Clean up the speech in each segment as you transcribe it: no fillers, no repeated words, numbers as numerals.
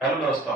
Hello दोस्तों।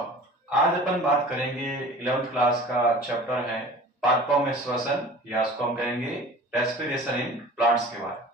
आज अपन बात करेंगे 11th क्लास का चैप्टर है पादपों में श्वसन या उसको हम कहेंगे रेस्पिरेशन इन प्लांट्स के बारे में।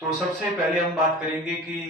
तो सबसे पहले हम बात करेंगे कि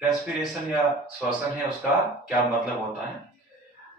रेस्पिरेशन या श्वसन है उसका क्या मतलब होता है।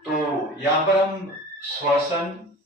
तो यहाँ पर हम श्वसन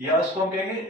या उसको हम कहेंगे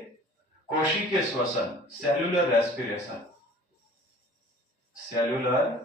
कोशिकीय श्वसन, सेल्यूलर रेस्पिरेशन, सेल्यूलर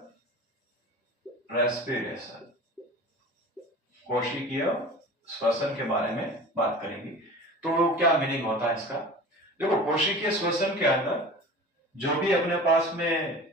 रेस्पिरेशन, कोशिकीय श्वसन के बारे में बात करेंगे। तो क्या मीनिंग होता है इसका? देखो, कोशिकीय श्वसन के अंदर जो भी अपने पास में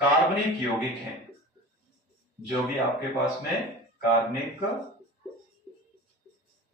कार्बनिक यौगिक हैं, जो भी आपके पास में कार्बनिक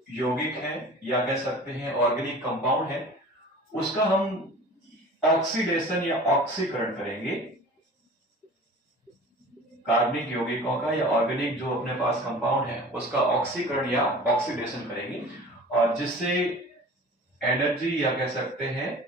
यौगिक हैं या कह सकते हैं ऑर्गेनिक कंपाउंड है, उसका हम ऑक्सीडेशन या ऑक्सीकरण करेंगे। कार्बनिक यौगिकों का या ऑर्गेनिक जो अपने पास कंपाउंड है उसका ऑक्सीकरण या ऑक्सीडेशन करेंगे, और जिससे एनर्जी या कह सकते हैं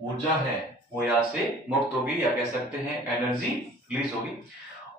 ऊर्जा है वो यहां से मुक्त होगी, या कह सकते हैं एनर्जी रिलीज होगी।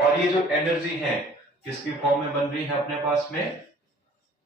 और ये जो एनर्जी है किसकी फॉर्म में बन रही है अपने पास में?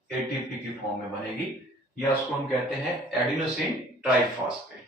एटीपी की फॉर्म में बनेगी, या उसको हम कहते हैं एडिनोसिन ट्राइफॉस्फेट।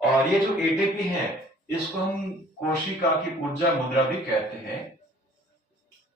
और ये जो एटीपी है इसको हम कोशिका की ऊर्जा मुद्रा भी कहते हैं।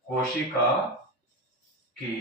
कोशिका की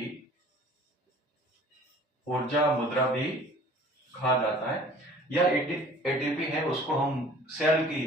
ऊर्जा मुद्रा भी कहा जाता है, या एटीपी है उसको हम सेल की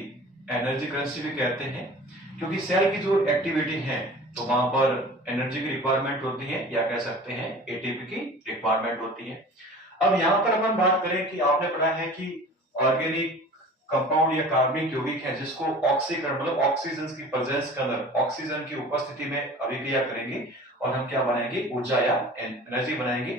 एनर्जी करेंसी भी कहते हैं, क्योंकि सेल की जो एक्टिविटी है तो वहां पर एनर्जी की रिक्वायरमेंट होती है, या कह सकते हैं एटीपी की रिक्वायरमेंट होती है। अब यहां पर अपन बात करें कि आपने पढ़ा है कि ऑर्गेनिक कंपाउंड या कार्बनिक यौगिक है जिसको ऑक्सीकरण मतलब ऑक्सीजन की प्रेजेंस के अंदर ऑक्सीजन की उपस्थिति में अभिक्रिया करेंगे और हम क्या बनाएंगे? ऊर्जा या एनर्जी बनाएंगे।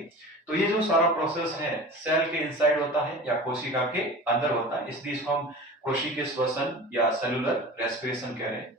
तो ये जो सारा प्रोसेस है सेल के इनसाइड होता है या कोशिका के अंदर होता है, इसलिए इसको हम कोशिकीय श्वसन या सेलुलर रेस्पिरेशन कह रहे हैं।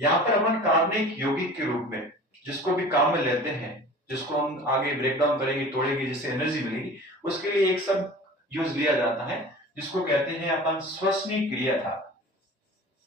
यहाँ पर अपन कार्बनिक यौगिक के रूप में जिसको भी काम में लेते हैं, जिसको हम आगे ब्रेक डाउन करेंगे, तोड़ेंगे, जिससे एनर्जी मिलेगी, उसके लिए एक सब यूज लिया जाता है जिसको कहते हैं अपन श्वसनीय क्रियाधार।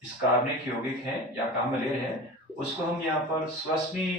इस कार्बनिक यौगिक है या काम में ले रहे हैं उसको हम यहाँ पर श्वसनीय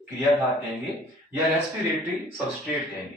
क्रियाधार कहेंगे या रेस्पिरेटरी सबस्ट्रेट कहेंगे।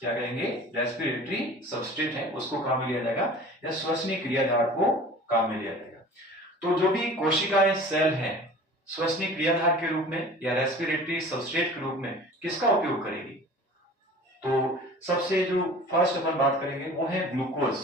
क्या कहेंगे? रेस्पिरेटरी सबस्ट्रेट है उसको काम में लिया जाएगा, या श्वसनीय क्रियाधार को काम में लिया जाएगा। तो जो भी कोशिकाएं सेल हैं श्वसनीय क्रियाधार के रूप में या रेस्पिरेटरी सबस्ट्रेट के रूप में किसका उपयोग करेगी? तो सबसे जो फर्स्ट अपन बात करेंगे वो है ग्लूकोज।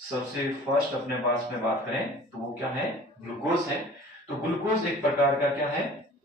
सबसे फर्स्ट अपने पास में बात करें तो वो क्या है? ग्लूकोज है। तो ग्लूकोज एक प्रकार का क्या है?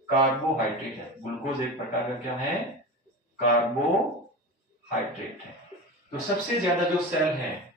कार्बोहाइड्रेट है। ग्लूकोज एक प्रकार का क्या है? कार्बोहाइड्रेट है। तो सबसे ज्यादा जो सेल है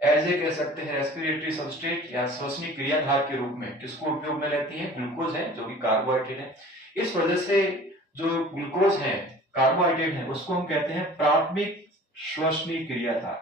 एज ए कह सकते हैं रेस्पिरेटरी सबस्ट्रेट या श्वसनीय क्रियाधार के रूप में किसको उपयोग में लेती है? ग्लूकोज है, जो कि कार्बोहाइड्रेट है। इस वजह से जो ग्लूकोज है कार्बोहाइड्रेट है उसको हम कहते हैं प्राथमिक श्वसनीय क्रियाधार।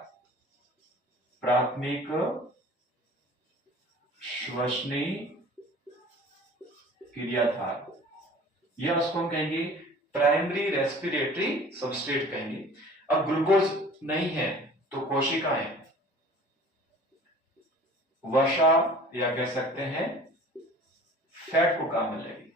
प्राथमिक श्वसनीय क्रियाधार, या उसको हम कहेंगे प्राइमरी रेस्पिरेटरी सबस्ट्रेट कहेंगे। अब ग्लूकोज नहीं है तो कोशिकाएं वसा या कह सकते हैं फैट को काम में लेगी।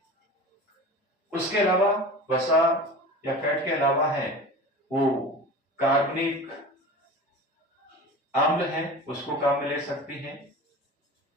उसके अलावा वसा या फैट के अलावा है वो कार्बनिक अम्ल है उसको काम में ले सकती है,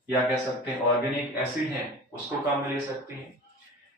या कह सकते हैं ऑर्गेनिक एसिड है उसको काम में ले सकती है।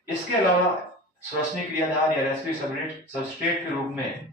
इसके अलावा श्वसनीय क्रियाधार या रेस्पिरेटरी सबस्ट्रेट के रूप में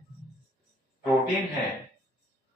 प्रोटीन है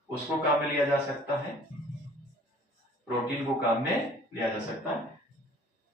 उसको काम में लिया जा सकता है, प्रोटीन को काम में लिया जा सकता है।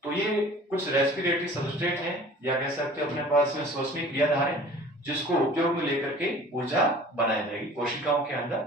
तो ये कुछ रेस्पिरेटरी सबस्ट्रेट है या कह सकते हैं अपने पास में श्वसनीय क्रियाधार है जिसको उपयोग में लेकर के ऊर्जा बनाई जाएगी कोशिकाओं के अंदर।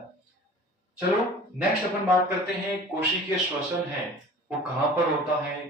चलो नेक्स्ट अपन बात करते हैं कोशिकीय श्वसन है वो कहां पर होता है,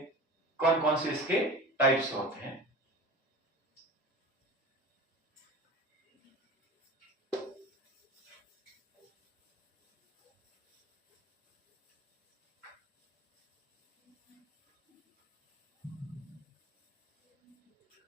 कौन कौन से इसके टाइप्स होते हैं।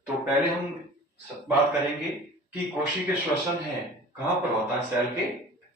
तो पहले हम बात करेंगे कि कोशिकीय श्वसन है कहां पर होता है? सेल के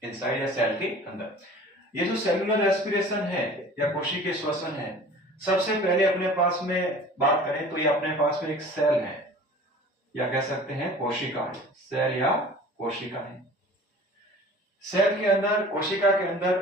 इनसाइड या सेल के अंदर। ये जो सेलुलर रेस्पिरेशन है या कोशिकीय श्वसन है सबसे पहले अपने पास में बात करें तो ये अपने पास में एक सेल है, या कह सकते हैं कोशिका है। सेल या कोशिका है। सेल के अंदर, कोशिका के अंदर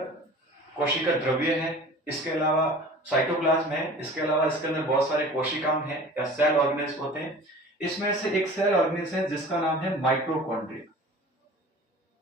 कोशिका द्रव्य है, इसके अलावा साइटोप्लाज्म है, इसके अलावा इसके अंदर बहुत सारे कोशिकांग हैं या सेल ऑर्गेनेल्स होते हैं। इसमें से एक सेल ऑर्गेनेल्स है जिसका नाम है माइटोकॉन्ड्रिया।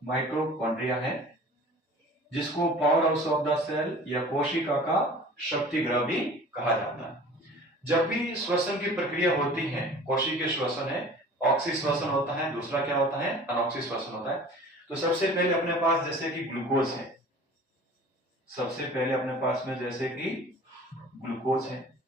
माइटोकॉन्ड्रिया है जिसको power house of the cell या कोशिका का शक्ति गृह भी कहा जाता है। जब भी श्वसन की प्रक्रिया होती है, कोशिकीय श्वसन है, ऑक्सी श्वसन होता है, दूसरा क्या होता है, अनॉक्सी श्वसन होता है। तो सबसे पहले अपने पास जैसे कि ग्लूकोज है, सबसे पहले अपने पास में जैसे कि ग्लूकोज है,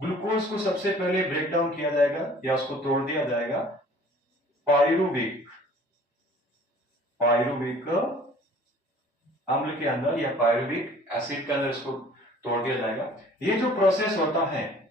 ग्लूकोज को सबसे पहले ब्रेक डाउन किया जाएगा या उसको तोड़ दिया जाएगा पायरुविक अम्ल के अंदर या पायरुविक एसिड के अंदर इसको तोड़ दिया जाएगा। ये जो प्रोसेस होता है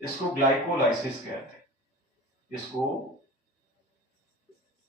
इसको ग्लाइकोलाइसिस कहते हैं, इसको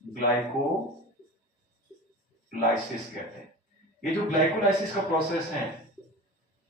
ग्लाइकोलाइसिस कहते हैं। ये जो ग्लाइकोलाइसिस का प्रोसेस है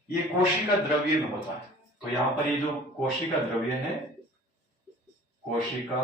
ये कोशिका द्रव्य में होता है। तो यहां पर ये जो कोशिका द्रव्य है, कोशिका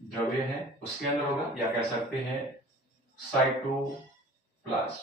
द्रव्य है उसके अंदर होगा, या कह सकते हैं साइटोप्लाज्म।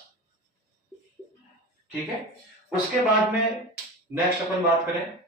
ठीक है। उसके बाद में नेक्स्ट अपन बात करें,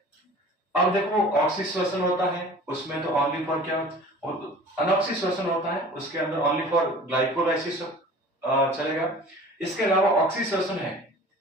अब देखो ऑक्सी श्वसन होता है उसमें तो ओनली फॉर क्या, और अनऑक्सी श्वसन होता है उसके अंदर ओनली फॉर ग्लाइकोलाइसिस चलेगा। इसके अलावा ऑक्सी श्वसन है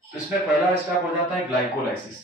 तो इसमें पहला स्टेप हो जाता है ग्लाइकोलाइसिस।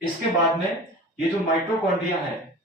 इसके बाद में ये जो माइटोकॉन्ड्रिया है,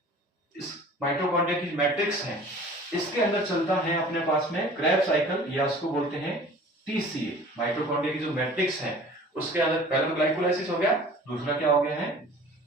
इस माइटोकॉन्ड्रिया की मैट्रिक्स है, इसके अंदर चलता है अपने पास में क्रेब्स साइकिल या उसको बोलते हैं टीसीए। माइटोकॉन्ड्रिया की जो मैट्रिक्स है उसके अंदर पहला तो ग्लाइकोलाइसिस हो गया, दूसरा क्या हो गया है,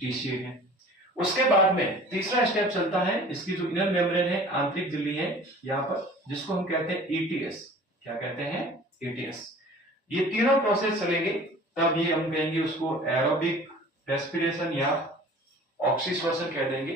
टीसीए है। उसके बाद में तीसरा स्टेप चलता है, इसकी जो इनर मेम्ब्रेन है, आंतरिक झिल्ली है यहाँ पर, जिसको हम कहते हैं ईटीएस। क्या कहते हैं, ईटीएस। ये तीनों प्रोसेस चलेंगे तब ये हम कहेंगे उसको एरोबिक रेस्पिरेशन या ऑक्सीश्वसन कह देंगे,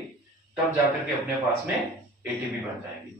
तब जाकर के अपने पास में एटीपी बन जाएगी।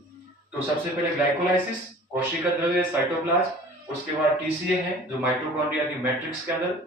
तो सबसे पहले ग्लाइकोलाइसिस, कोशिका द्रव्य, साइटोप्लाज्म, उसके बाद टीसीए है जो माइटोकॉन्ड्रिया की मैट्रिक्स के अंदर,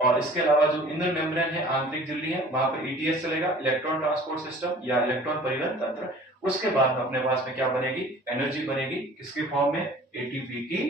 और इसके अलावा जो इनर मेम्ब्रेन है, आंतरिक झिल्ली है, वहां पर ईटीएस चलेगा, इलेक्ट्रॉन ट्रांसपोर्ट सिस्टम या इलेक्ट्रॉन परिवहन तंत्र। उसके बाद में अपने पास में क्या बनेगी, एनर्जी बनेगी, किसके फॉर्म में, एटीपी की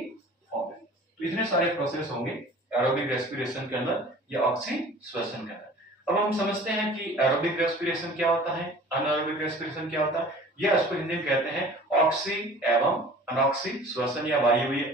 फॉर्म में। तो इतने सारे प्रोसेस होंगे एरोबिक रेस्पिरेशन के अंदर या ऑक्सीश्वसन के अंदर। अब हम समझते हैं कि एरोबिक रेस्पिरेशन क्या होता है, अनएरोबिक रेस्पिरेशन क्या होता है। यह इसको हिंदी में कहते हैं ऑक्सी एवं अनॉक्सी श्वसन या वायवीय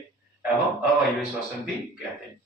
एवं अवायवीय श्वसन भी कहते हैं।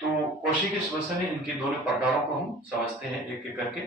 तो कोशिकीय श्वसन है, इनके दोनों प्रकारों को हम समझते हैं एक एक करके।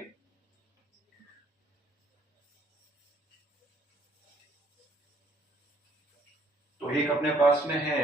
तो एक अपने पास में है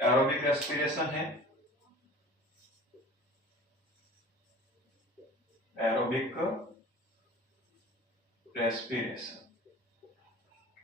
एरोबिक रेस्पिरेशन है, एरोबिक रेस्पिरेशन,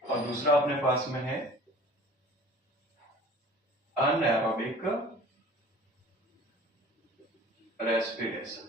और दूसरा अपने पास में है अनएरोबिक रेस्पिरेशन,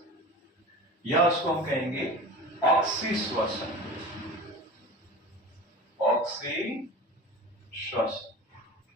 या उसको हम कहेंगे ऑक्सीश्वसन, ऑक्सीश्वसन,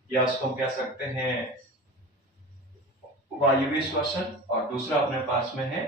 या उसको हम कह सकते हैं वायवीय श्वसन, और दूसरा अपने पास में है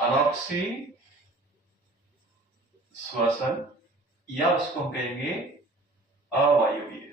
अनॉक्सी श्वसन, या उसको हम कहेंगे अवायवीय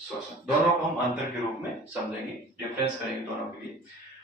श्वसन। दोनों को हम अंतर के रूप में समझेंगे, डिफरेंस करेंगे दोनों के लिए।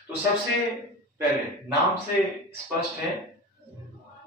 तो सबसे पहले नाम से स्पष्ट है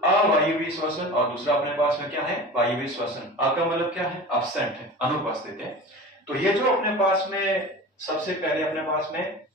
अवायवीय श्वसन, और दूसरा अपने पास में क्या है, वायवीय श्वसन। अ का मतलब क्या है, एब्सेंट है, अनुपस्थित है। तो ये जो अपने पास में सबसे पहले अपने पास में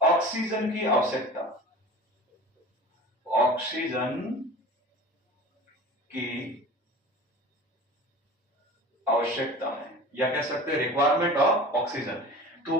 ऑक्सीजन की आवश्यकता, ऑक्सीजन की आवश्यकता है, या कह सकते हैं रिक्वायरमेंट ऑफ ऑक्सीजन। तो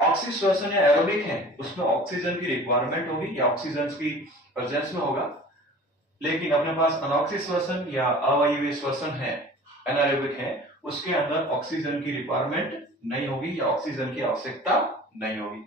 ऑक्सीश्वसन या एरोबिक है उसमें ऑक्सीजन की रिक्वायरमेंट होगी या ऑक्सीजन की प्रेजेंस में होगा, लेकिन अपने पास अनऑक्सीश्वसन या अवायवीय श्वसन है, एनारोबिक है, उसके अंदर ऑक्सीजन की रिक्वायरमेंट नहीं होगी या ऑक्सीजन की आवश्यकता नहीं होगी।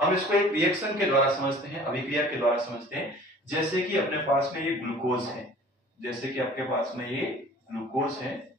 हम इसको एक रिएक्शन के द्वारा समझते हैं, अभिक्रिया के द्वारा समझते हैं। जैसे कि अपने पास में ये ग्लूकोज है, जैसे कि आपके पास में ये ग्लूकोज है,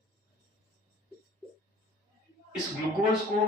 इस ग्लूकोज को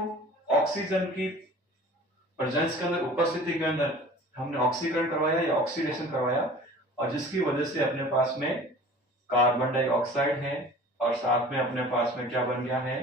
ऑक्सीजन की प्रेजेंस के अंदर, उपस्थिति के अंदर हमने ऑक्सीकरण करवाया या ऑक्सीडेशन करवाया, और जिसकी वजह से अपने पास में कार्बन डाइऑक्साइड है और साथ में अपने पास में क्या बन गया है,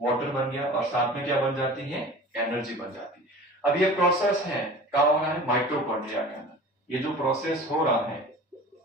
वाटर बन गया, और साथ में क्या बन जाती है, एनर्जी बन जाती है। अब ये प्रोसेस है कहाँ हो रहा है, माइटोकॉन्ड्रिया के अंदर। ये जो प्रोसेस हो रहा है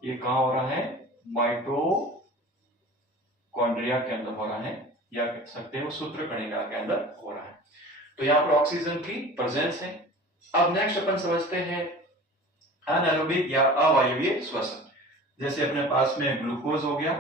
ये कहाँ हो रहा है, माइटोकॉन्ड्रिया के अंदर हो रहा है, या कह सकते हो सूत्रकणिका के अंदर हो रहा है। तो यहाँ पर ऑक्सीजन की प्रेजेंस है। अब नेक्स्ट अपन समझते हैं अनएरोबिक या अवायवीय श्वसन। जैसे अपने पास में ग्लूकोज हो गया,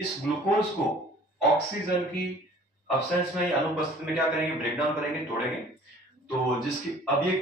इस ग्लूकोज को ऑक्सीजन की अब्सेंस में या अनुपस्थिति में क्या करेंगे, ब्रेक डाउन करेंगे, तोड़ेंगे। तो जिसकी अब ये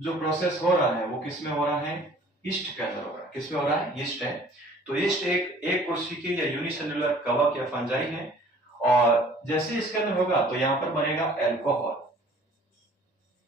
जो प्रोसेस हो रहा है वो किस में हो रहा है, ईस्ट के अंदर हो रहा है। किस में हो रहा है, ईस्ट है। तो ईस्ट एक कोशिकीय या यूनिसेल्युलर कवक या फंजाई है, और जैसे इसके अंदर होगा तो यहाँ पर बनेगा अल्कोहल।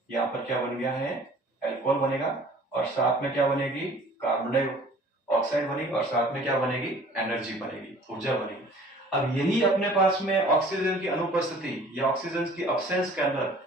यहाँ पर क्या बन गया है, अल्कोहल बनेगा, और साथ में क्या बनेगी, कार्बन डाइऑक्साइड बनेगी, और साथ में क्या बनेगी, एनर्जी बनेगी, ऊर्जा बनेगी। अब यही अपने पास में ऑक्सीजन की अनुपस्थिति या ऑक्सीजन की अब्सेंस के अंदर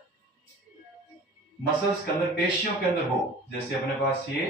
मसल्स के अंदर, पेशियों के अंदर हो, जैसे अपने पास ये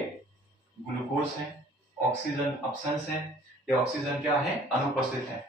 ग्लूकोज है, ऑक्सीजन अब्सेंस है, या ऑक्सीजन क्या है, अनुपस्थित है,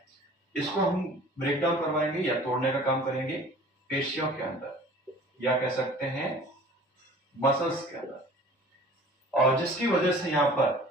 इसको हम ब्रेक डाउन करवाएंगे या तोड़ने का काम करेंगे पेशियों के अंदर, या कह सकते हैं मसल्स के अंदर, और जिसकी वजह से यहां पर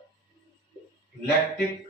लैक्टिक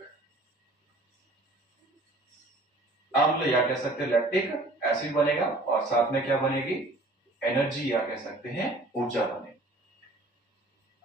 अम्ल या कह सकते हैं लैक्टिक एसिड बनेगा, और साथ में क्या बनेगी, एनर्जी या कह सकते हैं ऊर्जा बनेगी।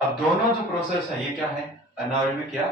अब दोनों जो प्रोसेस है ये क्या है, अनारोबिक या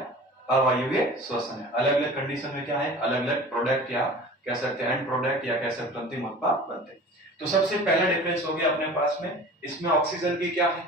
अवायवीय श्वसन है। अलग अलग कंडीशन में क्या है, अलग अलग प्रोडक्ट या कह सकते हैं एंड प्रोडक्ट या कह सकते हैं अंतिम उत्पाद बनते हैं। तो सबसे पहला डिफरेंस हो गया अपने पास में, इसमें ऑक्सीजन की क्या है,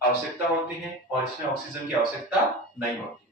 आवश्यकता होती है, और इसमें ऑक्सीजन की आवश्यकता नहीं होती।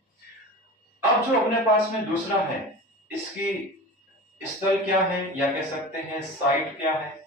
अब जो अपने पास में दूसरा है, इसकी स्थल क्या है या कह सकते हैं साइट क्या है,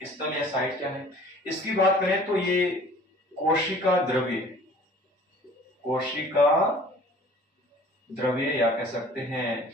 स्थल या साइट क्या है, इसकी बात करें तो ये कोशिका द्रव्य, कोशिका द्रव्य या कह सकते हैं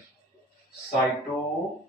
साइटोप्लाज्म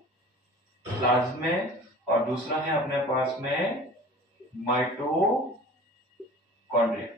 में, और दूसरा है अपने पास में माइटोकॉन्ड्रिया,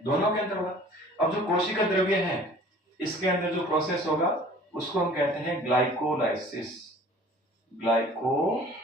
दोनों के अंदर होगा। अब जो कोशिका द्रव्य है इसके अंदर जो प्रोसेस होगा उसको हम कहते हैं ग्लाइकोलाइसिस, ग्लाइकोलाइसिस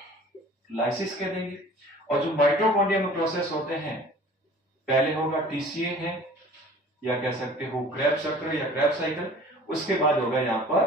कह देंगे। और जो माइटोकॉन्ड्रिया में प्रोसेस होते हैं, पहले होगा टीसीए है या कह सकते हो क्रेब्स चक्र या क्रेब साइकिल, उसके बाद होगा यहाँ पर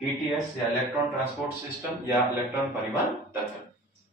ईटीएस या इलेक्ट्रॉन ट्रांसपोर्ट सिस्टम या इलेक्ट्रॉन परिवहन तंत्र।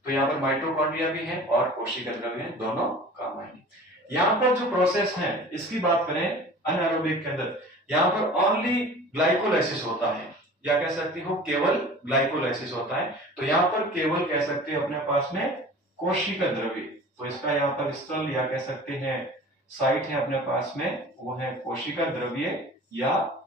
तो यहाँ पर माइटोकॉन्ड्रिया भी है और कोशिका द्रव्य है, दोनों काम आएंगे। यहाँ पर जो प्रोसेस है इसकी बात करें अनएरोबिक के अंदर, यहाँ पर ओनली ग्लाइकोलाइसिस होता है, या कह सकते हो केवल ग्लाइकोलाइसिस होता है। तो यहाँ पर केवल कह सकते हैं अपने पास में कोशिका द्रव्य, तो इसका यहाँ पर स्थल या कह सकते हैं साइट है अपने पास में, वो है कोशिका द्रव्य या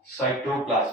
साइटोप्लाज्म।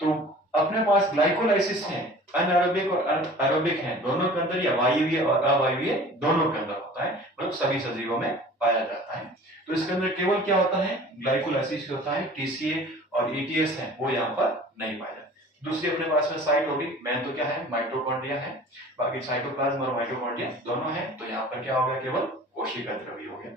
तो अपने पास ग्लाइकोलाइसिस है, अनएरोबिक और एरोबिक है, दोनों के अंदर, या वायवीय और अवायवीय दोनों के अंदर होता है, मतलब सभी सजीवों में पाया जाता है। तो इसके अंदर केवल क्या होता है, ग्लाइकोलाइसिस होता है, टीसीए और ईटीएस है वो यहाँ पर नहीं पाया जाता। दूसरी अपने पास में साइट होगी, मेन तो क्या है माइटोकॉन्ड्रिया है, बाकी साइटोप्लाज्म और माइटोकॉन्ड्रिया दोनों है, तो यहाँ पर क्या हो गया, केवल कोशिका द्रव्य हो गया।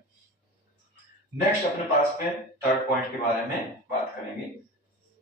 नेक्स्ट अपने पास में थर्ड पॉइंट के बारे में बात करेंगे,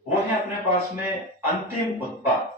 वो है अपने पास में अंतिम उत्पाद।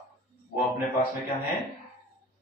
वो अपने पास में क्या है,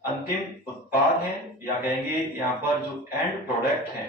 अंतिम उत्पाद है, या कहेंगे यहाँ पर जो एंड प्रोडक्ट है,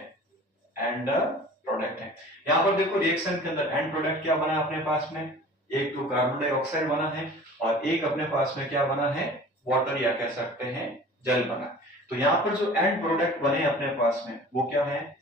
एंड प्रोडक्ट है। यहाँ पर देखो रिएक्शन के अंदर एंड प्रोडक्ट क्या बना है अपने पास में, एक तो कार्बन डाइऑक्साइड बना है, और एक अपने पास में क्या बना है, वाटर या कह सकते हैं जल बना। तो यहाँ पर जो एंड प्रोडक्ट बने अपने पास में वो क्या है,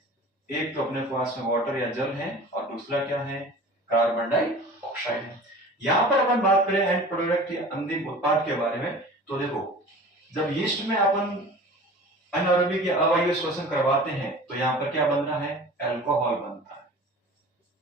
एक तो अपने पास में वाटर या जल है, और दूसरा क्या है, कार्बन डाइऑक्साइड है। यहाँ पर अपन बात करें एंड प्रोडक्ट या अंतिम उत्पाद के बारे में, तो देखो जब यीस्ट में अपन अनारोबिक या अवायवीय श्वसन करवाते हैं तो यहाँ पर क्या बन रहा है, अल्कोहल बनता है।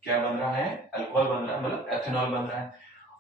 क्या बन रहा है, अल्कोहल बन रहा है, मतलब एथेनॉल बन रहा है।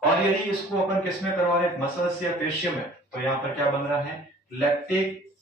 और यदि इसको अपन किस में करवा रहे हैं, मसल्स या पेशियों में, तो यहाँ पर क्या बन रहा है, लैक्टिक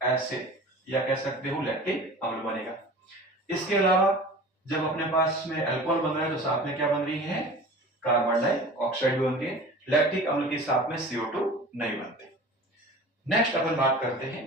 एसिड या कह सकते हो लैक्टिक अम्ल बनेगा। इसके अलावा जब अपने पास में अल्कोहल बन रहा है तो साथ में क्या बन रही है, कार्बन डाइऑक्साइड बन रही है। लैक्टिक अम्ल के साथ में CO2 नहीं बनते। नेक्स्ट अपन बात करते हैं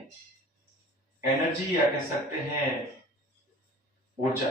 एनर्जी या कह सकते हैं ऊर्जा,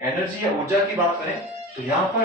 एनर्जी या ऊर्जा की बात करें तो यहाँ पर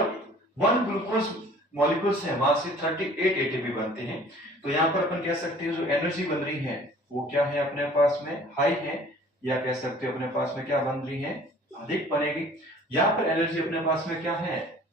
1 ग्लूकोज मॉलिक्यूल्स है, वहां से 38 एटीपी बनते हैं। तो यहाँ पर अपन कह सकते हैं जो एनर्जी बन रही है वो क्या है अपने पास में, हाई है, या कह सकते हो अपने पास में क्या बन रही है, अधिक बनेगी। यहाँ पर एनर्जी अपने पास में क्या है,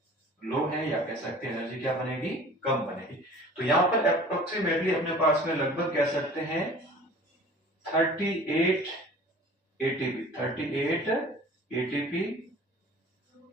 लो है, या कह सकते हैं एनर्जी क्या बनेगी, कम बनेगी। तो यहाँ पर अप्रोक्सीमेटली अपने पास में लगभग कह सकते हैं 38 एटीपी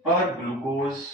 पर ग्लूकोज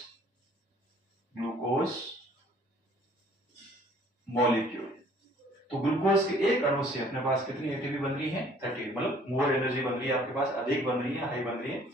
मॉलिक्यूल। तो ग्लूकोज के एक अणु से अपने पास कितनी एटीपी बन रही है, 38, मतलब मोर एनर्जी बन रही है आपके पास, अधिक बन रही है, हाई बन रही है।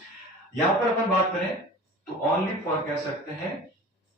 यहां पर अपन बात करें तो ओनली फॉर कह सकते हैं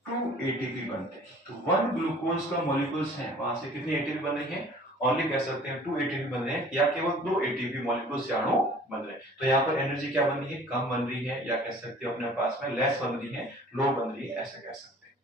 2 एटीपी बनते हैं। तो 1 ग्लूकोज का मॉलिक्यूल्स है, वहां से कितनी एटीपी बन रही है, ओनली कह सकते हैं 2 एटीपी बन रहे हैं, या केवल 2 एटीपी मॉलिक्यूल्स से अणु बन रहे हैं। तो यहाँ पर एनर्जी क्या बन रही है, कम बन रही है, या कह सकते हो अपने पास में लेस बन रही है, लो बन रही है, ऐसा कह सकते हैं।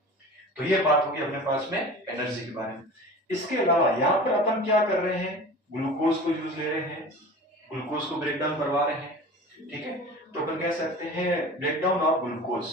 तो ये बात होगी अपने पास में एनर्जी के बारे में। इसके अलावा यहाँ पर अपन क्या कर रहे हैं, ग्लूकोज को यूज ले रहे हैं, ग्लूकोज को ब्रेक डाउन करवा रहे हैं, ठीक है। तो अपन कह सकते हैं break down of glucose,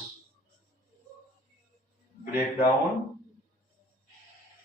break down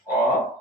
of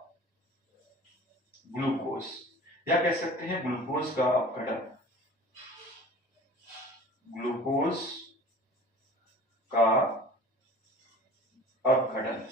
glucose, या कह सकते हैं ग्लूकोज का अपघटन, ग्लूकोज का अपघटन।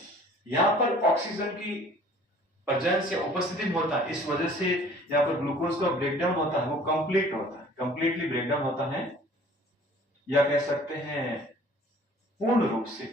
यहां पर ऑक्सीजन की प्रेजेंस या उपस्थिति में होता है, इस वजह से यहाँ पर ग्लूकोज का ब्रेकडाउन होता है, वो कंप्लीट होता है, कंप्लीटली ब्रेकडाउन होता है, या कह सकते हैं पूर्ण रूप से।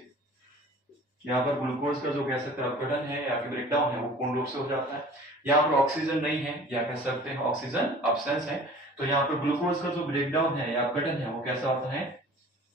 यहाँ पर ग्लूकोज का जो कह सकते हैं अपघटन है या ब्रेकडाउन है वो पूर्ण रूप से हो जाता है। यहाँ पर ऑक्सीजन नहीं है, या कह सकते हैं ऑक्सीजन अब्सेंस है, तो यहाँ पर ग्लूकोज का जो ब्रेकडाउन है या अपघटन है वो कैसा होता है,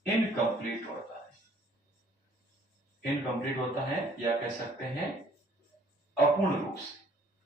इनकम्प्लीट होता है, इनकम्प्लीट होता है, या कह सकते हैं अपूर्ण रूप से,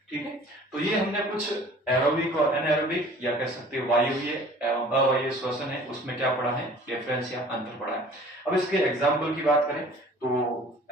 ठीक है। तो ये हमने कुछ एरोबिक और एनारोबिक या कह सकते हैं वायवीय एवं अवायवीय श्वसन है उसमें क्या पढ़ा है, डिफरेंस या अंतर पढ़ा है। अब इसके एग्जाम्पल की बात करें तो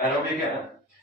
एरोबिक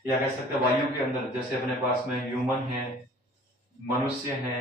या कह सकते हैं वायु के अंदर जैसे अपने पास में ह्यूमन है, मनुष्य है,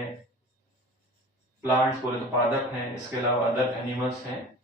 प्लांट्स बोले तो पादप हैं, इसके अलावा अदर एनिमल्स हैं,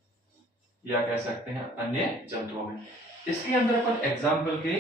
या कह सकते हैं अन्य जंतुओं में। इसके अंदर अपन एग्जाम्पल के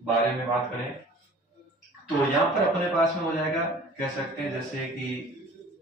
बारे में बात करें तो यहाँ पर अपने पास में हो जाएगा, कह सकते हैं जैसे कि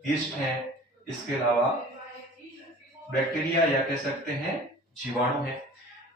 यीस्ट है, इसके अलावा बैक्टीरिया या कह सकते हैं जीवाणु है,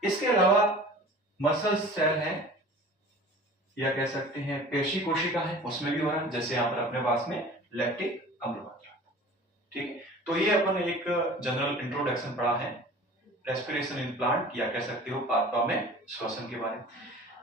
इसके अलावा मसल सेल है, या कह सकते हैं पेशी कोशिका है, उसमें भी हो रहा है, जैसे यहाँ पर अपने पास में लैक्टिक अम्ल मात्रा, ठीक है। तो ये अपन एक जनरल इंट्रोडक्शन पढ़ा है रेस्पिरेशन इन प्लांट या कह सकते हो पादपों में श्वसन के बारे में।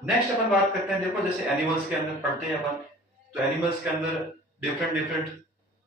नेक्स्ट अपन बात करते हैं, देखो जैसे एनिमल्स के अंदर पढ़ते हैं अपन, तो एनिमल्स के अंदर डिफरेंट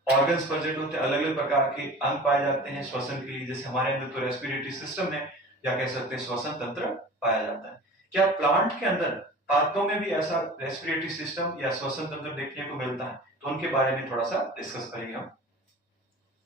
ऑर्गन्स प्रेजेंट होते हैं, अलग अलग प्रकार के अंग पाए जाते हैं श्वसन के लिए। जैसे हमारे अंदर तो रेस्पिरेटरी सिस्टम है या कह सकते हैं श्वसन तंत्र पाया जाता है। क्या प्लांट के अंदर पादपों में भी ऐसा रेस्पिरेटरी सिस्टम या श्वसन तंत्र देखने को मिलता है? तो उनके बारे में थोड़ा सा डिस्कस करेंगे हम।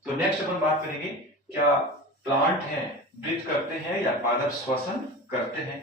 तो नेक्स्ट अपन बात करेंगे क्या प्लांट है ब्रीथ करते हैं या पादप श्वसन करते हैं?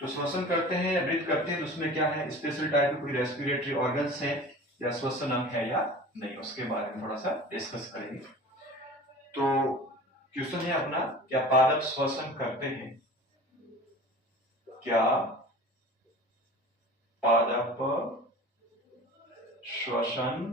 तो श्वसन करते हैं या ब्रीथ करते हैं तो उसमें क्या है, स्पेशल टाइप के कोई रेस्पिरेटरी ऑर्गन्स है या श्वसन अंग है या नहीं, उसके बारे में थोड़ा सा डिस्कस करेंगे। तो क्वेश्चन है अपना, क्या पादप श्वसन करते हैं? क्या पादप श्वसन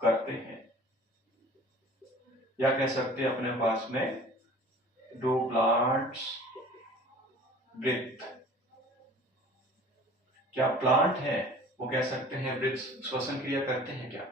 करते हैं? या कह सकते हैं अपने पास में डू प्लांट्स ब्रीथ? क्या प्लांट है वो कह सकते हैं ब्रीथ श्वसन क्रिया करते हैं क्या?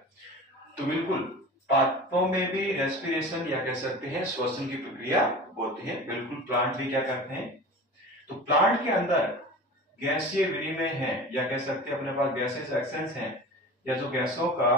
तो बिल्कुल, पादपों में भी रेस्पिरेशन या कह सकते हैं श्वसन की प्रक्रिया होती है, बिल्कुल प्लांट भी क्या करते हैं। तो प्लांट के अंदर गैसीय विनिमय है या कह सकते हैं अपने पास गैसेस एक्सचेंज है, या जो गैसों का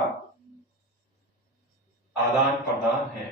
आदान प्रदान है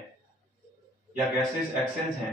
या गैसेस एक्सचेंज है,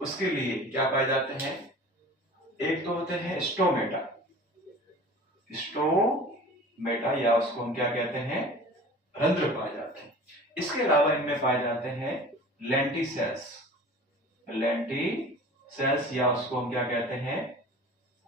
उसके लिए क्या पाए जाते हैं? एक तो होते हैं स्टोमेटा, स्टोमेटा या उसको हम क्या कहते हैं, रंध्र पाए जाते हैं। इसके अलावा इनमें पाए जाते हैं लेंटिसेल्स, लेंटिसेल्स या उसको हम क्या कहते हैं,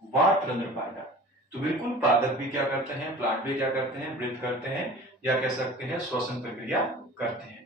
वात रंध्र पाए जाते हैं। तो बिल्कुल पादप भी क्या करते हैं, प्लांट भी क्या करते हैं, ब्रीथ करते हैं या कह सकते हैं श्वसन प्रक्रिया करते हैं।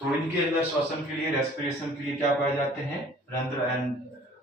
तो इनके अंदर श्वसन के लिए, रेस्पिरेशन के लिए क्या पाए जाते हैं? रंध्र एंड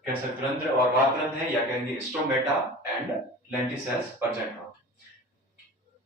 कह सकते रंध्र और वात रंध्र है, या कहेंगे स्टोमेटा एंड लेंटिसेल्स प्रेजेंट होते हैं।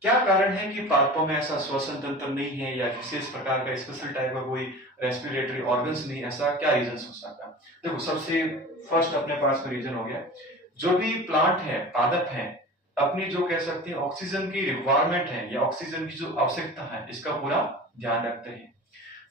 क्या कारण है कि पादपों में ऐसा श्वसन तंत्र नहीं है या विशेष प्रकार का स्पेशल टाइप का कोई रेस्पिरेटरी ऑर्गन्स नहीं, ऐसा क्या रीजन हो सकता है? देखो, सबसे फर्स्ट अपने पास में रीजन हो गया, जो भी प्लांट है, पादप है, अपनी जो कह सकते हैं ऑक्सीजन की रिक्वायरमेंट है या ऑक्सीजन की जो आवश्यकता है, इसका पूरा ध्यान रखते हैं।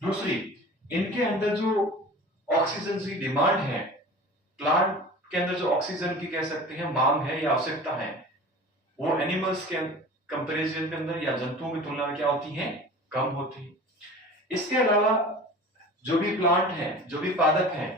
दूसरी, इनके अंदर जो ऑक्सीजन की डिमांड है, प्लांट के अंदर जो ऑक्सीजन की कह सकते हैं मांग है या आवश्यकता है, वो एनिमल्स के कंपैरिजन के अंदर या जंतुओं की तुलना में क्या होती है? कम होती है। इसके अलावा जो भी प्लांट है, जो भी पादप है,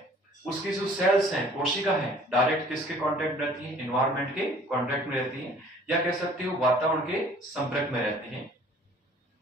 उसकी जो सेल्स हैं, कोशिका है, डायरेक्ट किसके कांटेक्ट में रहती है? एनवायरनमेंट के कांटेक्ट में रहती है, या कह सकते हो वातावरण के संपर्क में रहती है।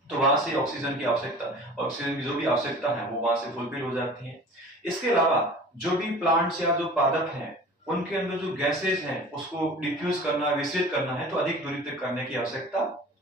तो वहां से ऑक्सीजन की आवश्यकता, ऑक्सीजन की जो भी आवश्यकता है वो वहां से फुलफिल हो जाती है। इसके अलावा जो भी प्लांट्स या जो पादप हैं, उनके अंदर जो गैसेज हैं उसको डिफ्यूज करना, विसर्जित करना है, तो अधिक दूरी तक करने की आवश्यकता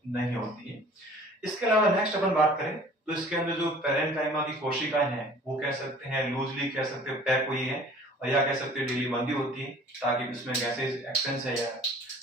नहीं होती है। इसके अलावा नेक्स्ट अपन बात करें तो इसके अंदर जो पैरेन्काइमा की कोशिकाएं हैं, वो कह सकते हैं लूजली कह सकते हैं पैक हुई है, और या कह सकते हैं ढीली बंदी होती है, ताकि इसमें गैसेज एक्सचेंज है या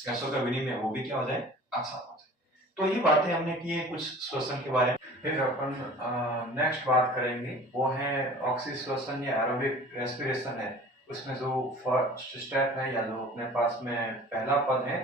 गैसों का विनिमय वो भी क्या हो जाए? आसान हो जाए। तो ये बातें हमने की है कुछ श्वसन के बारे में। फिर अपन नेक्स्ट बात करेंगे, वो है ऑक्सीश्वसन या एरोबिक रेस्पिरेशन है। उसमें जो फर्स्ट स्टेप है या जो अपने पास में पहला पद है,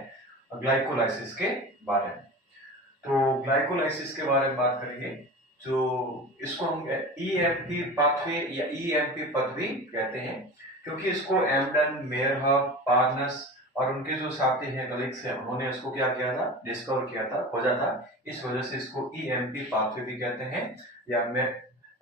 ग्लाइकोलाइसिस के बारे में। तो ग्लाइकोलाइसिस के बारे में बात करेंगे, जो इसको हम ईएमपी पाथवे या ईएमपी पद भी कहते हैं, क्योंकि इसको एम्डन, मेयरहफ, पार्नस और उनके जो साथी हैं कलीग्स हैं, उन्होंने इसको क्या किया था? डिस्कवर किया था, खोजा था। इस वजह से इसको ईएमपी पाथवे भी कहते हैं, या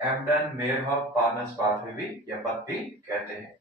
एम्डन, मेयरहफ, पार्नस पाथवे भी या पद भी कहते हैं।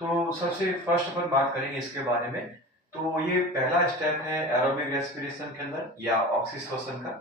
तो सबसे फर्स्ट अपन बात करेंगे इसके बारे में। तो ये पहला स्टेप है एरोबिक रेस्पिरेशन के अंदर या ऑक्सीश्वसन का।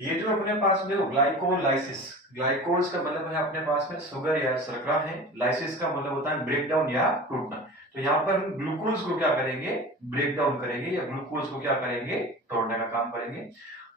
ये जो अपने पास में ग्लाइकोलाइसिस, ग्लाइकोल्स का मतलब है अपने पास में शुगर या शर्करा है, लाइसिस का मतलब होता है ब्रेक डाउन या टूटना। तो यहाँ पर हम ग्लूकोज को क्या करेंगे? ब्रेक डाउन करेंगे, या ग्लूकोज को क्या करेंगे? तोड़ने का काम करेंगे।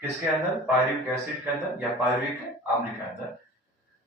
किसके अंदर? पायरुविक एसिड के अंदर या पायरुविक अम्ल के अंदर।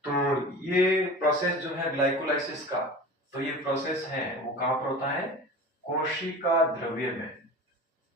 तो ये प्रोसेस जो है ग्लाइकोलाइसिस का, तो ये प्रोसेस है वो कहां पर होता है? कोशिका द्रव्य में।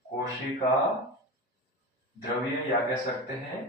कोशिका द्रव्य या कह सकते हैं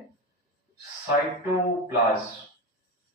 साइटोप्लाज्म।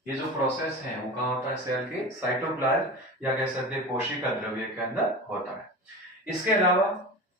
ये जो प्रोसेस है वो कहां होता है? सेल के साइटोप्लाज्म या कह सकते हैं कोशिका द्रव्य के अंदर होता है। इसके अलावा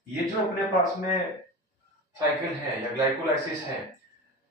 ये जो अपने पास में साइकिल है या ग्लाइकोलाइसिस है,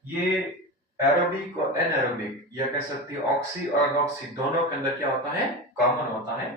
ये एरोबिक और एनारोबिक या कह सकते हैं ऑक्सी और अनऑक्सी दोनों के अंदर क्या होता है? कॉमन होता है।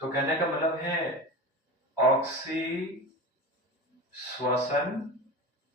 तो कहने का मतलब है ऑक्सी श्वसन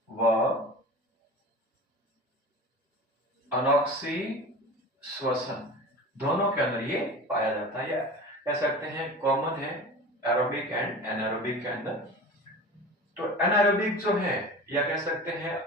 व अनऑक्सी श्वसन दोनों के अंदर ये पाया जाता है, या कह सकते हैं कॉमन है एरोबिक एंड एनारोबिक के अंदर। तो एनारोबिक जो है या कह सकते हैं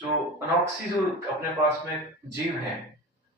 जो अनऑक्सी जो अपने पास में जीव है,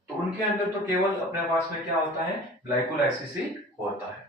तो उनके अंदर तो केवल अपने पास में क्या होता है? ग्लाइकोलाइसिस ही होता है।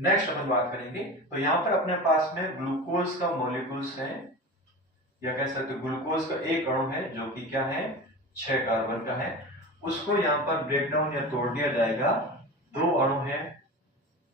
नेक्स्ट अपन बात करेंगे, तो यहाँ पर अपने पास में ग्लूकोज का मॉलिक्यूल्स है, या कह सकते हैं ग्लूकोज का एक अणु है जो कि क्या है? 6 कार्बन का है। उसको यहाँ पर ब्रेक डाउन या तोड़ दिया जाएगा। 2 अणु है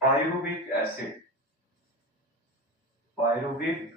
पायरुविक एसिड, पायरुविक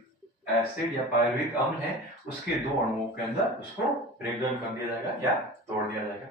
एसिड या पायरुविक अम्ल है, उसके 2 अणुओं के अंदर उसको ब्रेक डाउन कर दिया जाएगा या तोड़ दिया जाएगा।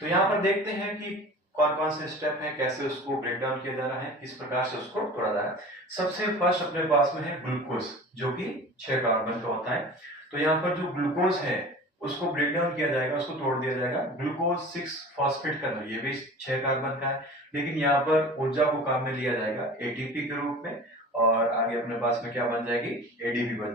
तो यहाँ पर देखते हैं कि कौन कौन से स्टेप है, कैसे उसको ब्रेक डाउन किया जा रहा है, किस प्रकार से उसको तोड़ा जा रहा है। सबसे फर्स्ट अपने पास में है ग्लूकोज, जो कि 6 कार्बन का होता है। तो यहाँ पर जो ग्लूकोज है उसको ब्रेक डाउन किया जाएगा, उसको तोड़ दिया जाएगा। ग्लूकोज 6 फॉस्फेट का, ये भी 6 कार्बन का है, लेकिन यहाँ पर ऊर्जा को काम में लिया जाएगा एटीपी के रूप में, और आगे अपने पास में क्या बन जाएगी? एडीपी बन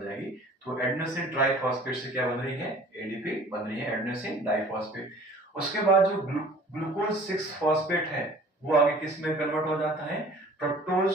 जाएगी। तो एडेनोसिन ट्राइफॉस्फेट से क्या बन रही है? एडीपी बन रही है, एडेनोसिन डाइफॉस्फेट। उसके बाद जो ग्लूकोज 6 फॉस्फेट है वो आगे किस में कन्वर्ट हो जाता है? फ्रक्टोज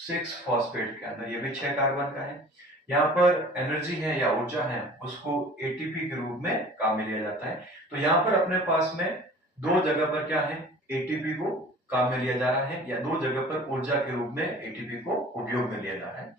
6 फॉस्फेट के अंदर, ये भी 6 कार्बन का है। यहाँ पर एनर्जी है या ऊर्जा है उसको एटीपी के रूप में काम में लिया जाता है। तो यहाँ पर अपने पास में 2 जगह पर क्या है? एटीपी को काम में लिया जा रहा है, या 2 जगह पर ऊर्जा के रूप में एटीपी को उपयोग में लिया जा रहा है।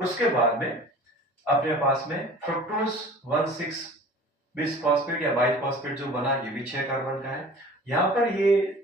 उसके बाद में अपने पास में फ्रक्टोज 1,6 बिस फॉस्फेट या बाई फॉस्फेट जो बना ये भी 6 कार्बन का है। यहाँ पर ये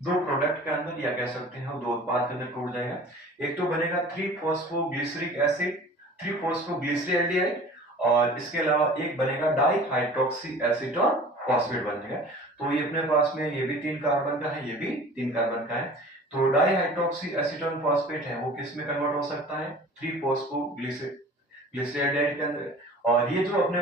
दो प्रोडक्ट के अंदर या कह सकते हैं दो उत्पाद के अंदर टूट जाएगा। एक तो बनेगा 3-फॉस्फोग्लिसरिक एसिड, 3-फॉस्फोग्लिसरल्डिहाइड, और इसके अलावा एक बनेगा डाइहाइड्रोक्सी एसीटोन फॉस्फेट बनेगा। तो ये अपने पास में ये भी 3 कार्बन का है, ये भी 3 कार्बन का है। तो डाइहाइड्रोक्सी एसीटोन फॉस्फेट है वो किस में कन्वर्ट हो सकता है? 3-फॉस्फोग्लिसरल्डिहाइड के अंदर। और ये जो अपने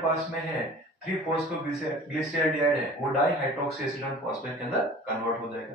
पास में है 3-फॉस्फोग्लिसरल्डिहाइड है वो डाइहाइड्रोक्सी एसीटोन फॉस्फेट के अंदर कन्वर्ट हो जाएगा।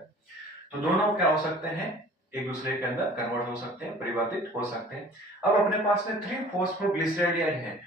तो दोनों क्या हो सकते हैं? एक दूसरे के अंदर कन्वर्ट हो सकते हैं, परिवर्तित हो सकते हैं। अब अपने पास में 3-फॉस्फोग्लिसरल्डिहाइड है,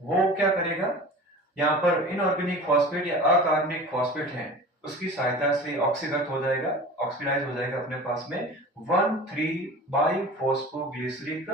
वो क्या करेगा? यहाँ पर इनऑर्गेनिक फॉस्फेट या अकार्बनिक फॉस्फेट है उसकी सहायता से ऑक्सीकृत हो जाएगा, ऑक्सीडाइज हो जाएगा अपने पास में 1,3-बाई-फॉस्फोग्लिसरिक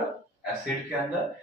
एसिड के अंदर,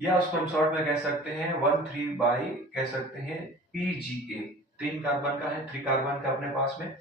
या उसको हम शॉर्ट में कह सकते हैं 1,3-बाई कह सकते हैं PGA। 3 कार्बन का है, 3 कार्बन का अपने पास में।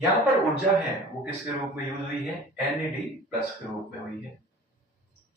यहाँ पर ऊर्जा है वो किसके रूप में यूज हुई है? NAD+ के रूप में हुई है।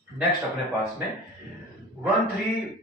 नेक्स्ट अपने पास में 1,3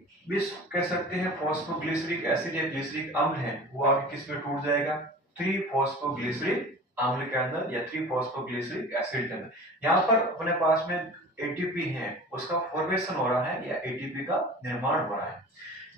कह सकते हैं फॉस्फोग्लिसरिक एसिड या ग्लिसरिक अम्ल है वो आगे किस में टूट जाएगा? 3-फॉस्फोग्लिसरिक अम्ल के अंदर या 3-फॉस्फोग्लिसरिक एसिड के अंदर। यहाँ पर अपने पास में ATP है उसका फॉर्मेशन हो रहा है या ATP का निर्माण हो रहा है।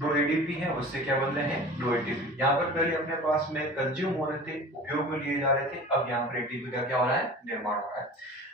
2 ADP है उससे क्या बन रहे हैं? 2 ATP। यहाँ पर पहले अपने पास में कंज्यूम हो रहे थे, उपयोग में लिए जा रहे थे, अब यहाँ पर ATP का क्या हो रहा है? निर्माण हो रहा है।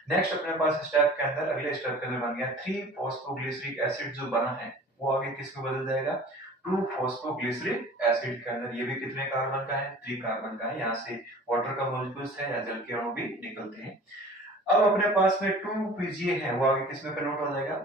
नेक्स्ट अपने पास स्टेप के अंदर, अगले स्टेप के अंदर बन गया 3-फॉस्फोग्लिसरिक एसिड जो बना है वो आगे किस में बदल जाएगा? 2-फॉस्फोग्लिसरिक एसिड के अंदर। ये भी कितने कार्बन का है? 3 कार्बन का है। यहाँ से वाटर का मॉलिक्यूल्स है या जल के अणु भी निकलते हैं। अब अपने पास में 2PGA है वो आगे किस में कन्वर्ट हो जाएगा?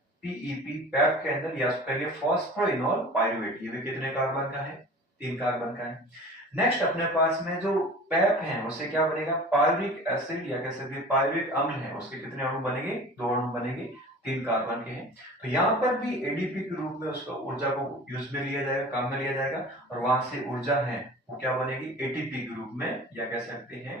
PEP पैप के अंदर, या कहिए फॉस्फोइनोल पाइरुवेट। ये भी कितने कार्बन का है? 3 कार्बन का है। नेक्स्ट अपने पास में जो पैप है उससे क्या बनेगा? पायरुविक एसिड या कह सकते हैं पायरुविक अम्ल है उसके कितने अणु बनेंगे? 2 अणु बनेंगे, 3 कार्बन के हैं। तो यहाँ पर भी ADP के रूप में उसका ऊर्जा को यूज में लिया जाएगा, काम में लिया जाएगा, और वहां से ऊर्जा है वो क्या बनेगी? ATP के रूप में या कह सकते हैं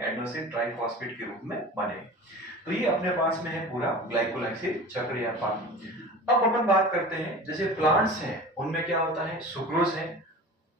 एडेनोसिन ट्राइफॉस्फेट के रूप में बनेगी। तो ये अपने पास में है पूरा ग्लाइकोलाइसिस चक्र या पाथ। अब अपन बात करते हैं जैसे प्लांट्स हैं उनमें क्या होता है? सुक्रोज है,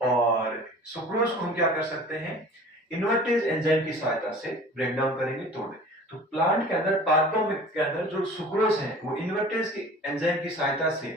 और सुक्रोज को हम क्या कर सकते हैं? इन्वर्टेज एंजाइम की सहायता से ब्रेक डाउन करेंगे, तोड़े। तो प्लांट के अंदर पार्टों के अंदर जो सुक्रोज है वो इन्वर्टेज की एंजाइम की सहायता से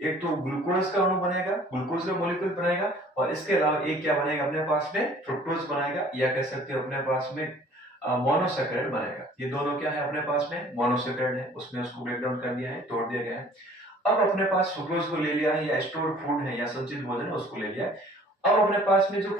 एक तो ग्लूकोज का अणु बनेगा, ग्लूकोज का मॉलिक्यूल बनाएगा, और इसके अलावा एक क्या बनेगा अपने पास में? फ्रुक्टोज बनाएगा, या कह सकते हैं अपने पास में मोनोसेकेराइड बनेगा। ये दोनों क्या है अपने पास में? मोनोसेकेराइड है, उसमें उसको ब्रेक डाउन कर दिया है, तोड़ दिया गया है। अब अपने पास सुक्रोज को ले लिया है या स्टोर फूड है या संचित भोजन है उसको ले लिया है। अब अपने पास में जो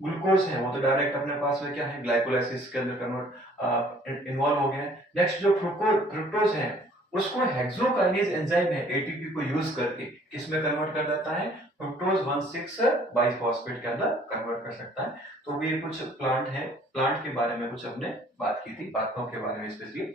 ग्लूकोज है वो तो डायरेक्ट अपने पास में क्या है? ग्लाइकोलाइसिस के अंदर कन्वर्ट इन्वॉल्व हो गया है। नेक्स्ट जो फ्रुक्टोज है उसको हेक्सोकाइनेज एंजाइम है ATP को यूज करके किसमें कन्वर्ट कर देता है? फ्रुक्टोज 1,6-बाइफॉस्फेट के अंदर कन्वर्ट कर सकता है। तो ये कुछ प्लांट है, प्लांट के बारे में कुछ हमने बात की थी, बातों के बारे में स्पेशली।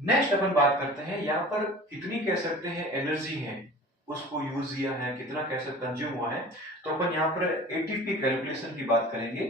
नेक्स्ट अपन बात करते हैं यहाँ पर कितनी कह सकते हैं एनर्जी है उसको यूज किया है, कितना कैसे कंज्यूम हुआ है। तो अपन यहाँ पर ATP कैलकुलेशन की बात करेंगे।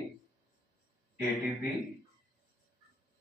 ATP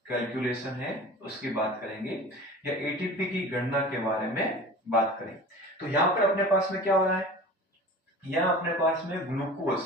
कैलकुलेशन है उसकी बात करेंगे, या ATP की गणना के बारे में बात करें। तो यहाँ पर अपने पास में क्या हो रहा है? यहाँ अपने पास में ग्लूकोज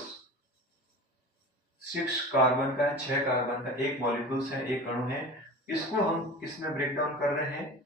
6 कार्बन का है, 6 कार्बन का एक मॉलिक्यूल्स है, एक अणु है। इसको हम किसमें ब्रेक डाउन कर रहे हैं?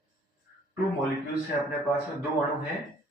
2 मॉलिक्यूल्स है अपने पास में, 2 अणु हैं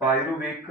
पायरुविक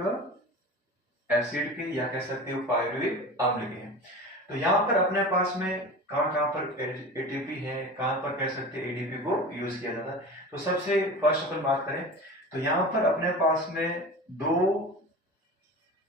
एसिड के या कह सकते हो पायरुविक अम्ल के हैं। तो यहाँ पर अपने पास में कहां पर ATP है, कहां पर कह सकते हैं ADP को यूज किया जाता है। तो सबसे फर्स्ट अपन बात करें तो यहाँ पर अपने पास में 2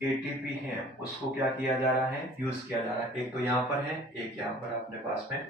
ATP है उसको क्या किया जा रहा है? यूज किया जा रहा है। एक तो यहाँ पर है, एक यहाँ पर अपने पास में।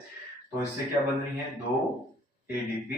तो इससे क्या बन रही है? 2 ADP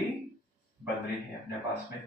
बन रही है अपने पास में।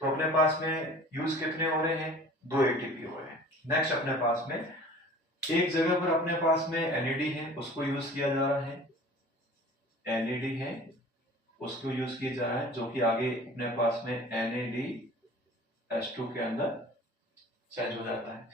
तो अपने पास में यूज कितने हो रहे हैं? 2 ATP हो रहे हैं। नेक्स्ट अपने पास में एक जगह पर अपने पास में NAD है उसको यूज किया जा रहा है, NAD है उसको यूज किया जा रहा है, जो कि आगे अपने पास में NADH2 के अंदर चेंज हो जाता है।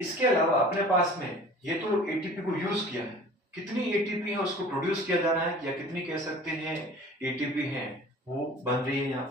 इसके अलावा अपने पास में ये तो ATP को यूज किया है, कितनी ATP है उसको प्रोड्यूस किया जा रहा है, या कितनी कह सकते हैं ATP है वो बन रही है। यहाँ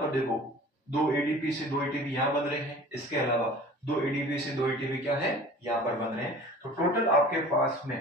पर देखो 2 ADP से 2 ATP यहाँ बन रहे हैं। इसके अलावा दो एडीपी से दो एटीपी क्या है यहाँ पर बन रहे हैं। तो टोटल आपके पास में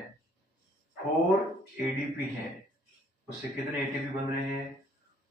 4 एडीपी हैं, उससे कितने एटीपी बन रहे हैं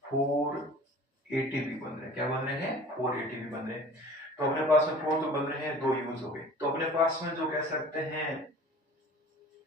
4 एटीपी बन रहे हैं। क्या बन रहे हैं 4 एटीपी बन रहे हैं। तो अपने पास में 4 तो बन रहे हैं, 2 यूज हो गए। तो अपने पास में जो कह सकते हैं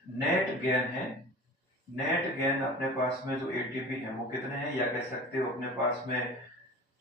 नेट गेन है, नेट गेन अपने पास में जो एटीपी है वो कितने हैं, या कह सकते हो अपने पास में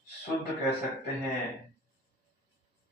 शुद्ध कह सकते हैं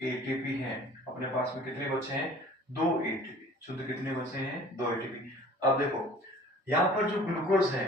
एटीपी हैं अपने पास में कितने बचे हैं 2 एटीपी। शुद्ध कितने बचे हैं 2 एटीपी। अब देखो यहाँ पर जो ग्लूकोज है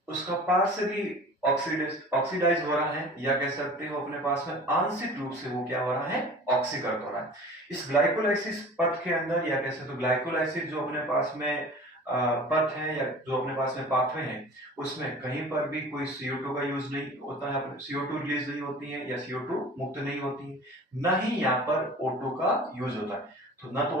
उसका पास से भी ऑक्सीडाइज हो रहा है, या कह सकते हो अपने पास में आंशिक रूप से वो क्या हो रहा है ऑक्सीकृत हो रहा है। इस ग्लाइकोलाइसिस पथ के अंदर, या कह सकते हो ग्लाइकोलाइसिस जो अपने पास में पथ है या जो अपने पास में पाथवे है, उसमें कहीं पर भी कोई CO2 का यूज नहीं होता है, CO2 रिलीज नहीं होती है या CO2 मुक्त नहीं होती है, न ही यहाँ पर O2 का यूज होता है। तो न तो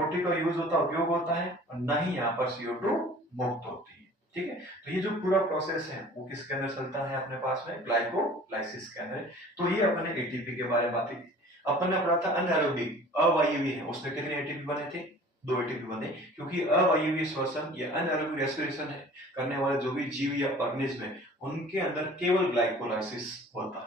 O2 का यूज होता उपयोग होता है और न ही यहाँ पर CO2 मुक्त होती है। ठीक है, तो ये जो पूरा प्रोसेस है वो किसके अंदर चलता है अपने पास में ग्लाइकोलाइसिस के अंदर। तो ये अपने एटीपी के बारे में बात की। अपन ने पढ़ा था अनएरोबिक अवायवीय है, उसमें कितने एटीपी बने थे 2 एटीपी बने, क्योंकि अवायवीय श्वसन या अनएरोबिक रेस्पिरेशन है करने वाले जो भी जीव या ऑर्गेनिज्म है उनके अंदर केवल ग्लाइकोलाइसिस होता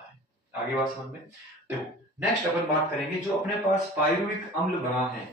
है। आगे बात समझ में। देखो नेक्स्ट अपन बात करेंगे जो अपने पास पायरुविक अम्ल बना है,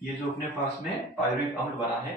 ये जो अपने पास में पायरुविक अम्ल बना है,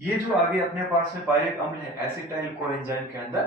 ये जो आगे अपने पास में पायरुविक अम्ल है एसिटाइल कोएंजाइम के अंदर,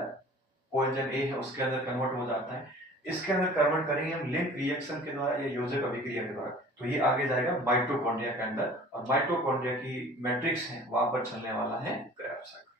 कोएंजाइम ए है उसके अंदर कन्वर्ट हो जाता है। इसके अंदर कन्वर्ट करेंगे हम लिंक रिएक्शन के द्वारा या योजक अभिक्रिया के द्वारा। तो ये आगे जाएगा माइटोकॉन्ड्रिया के अंदर, और माइटोकॉन्ड्रिया की मैट्रिक्स है वहां पर चलने वाला है क्रेब्स साइकिल।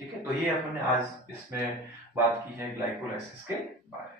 ठीक है, तो ये अपन ने आज इसमें बात की है ग्लाइकोलाइसिस के बारे में।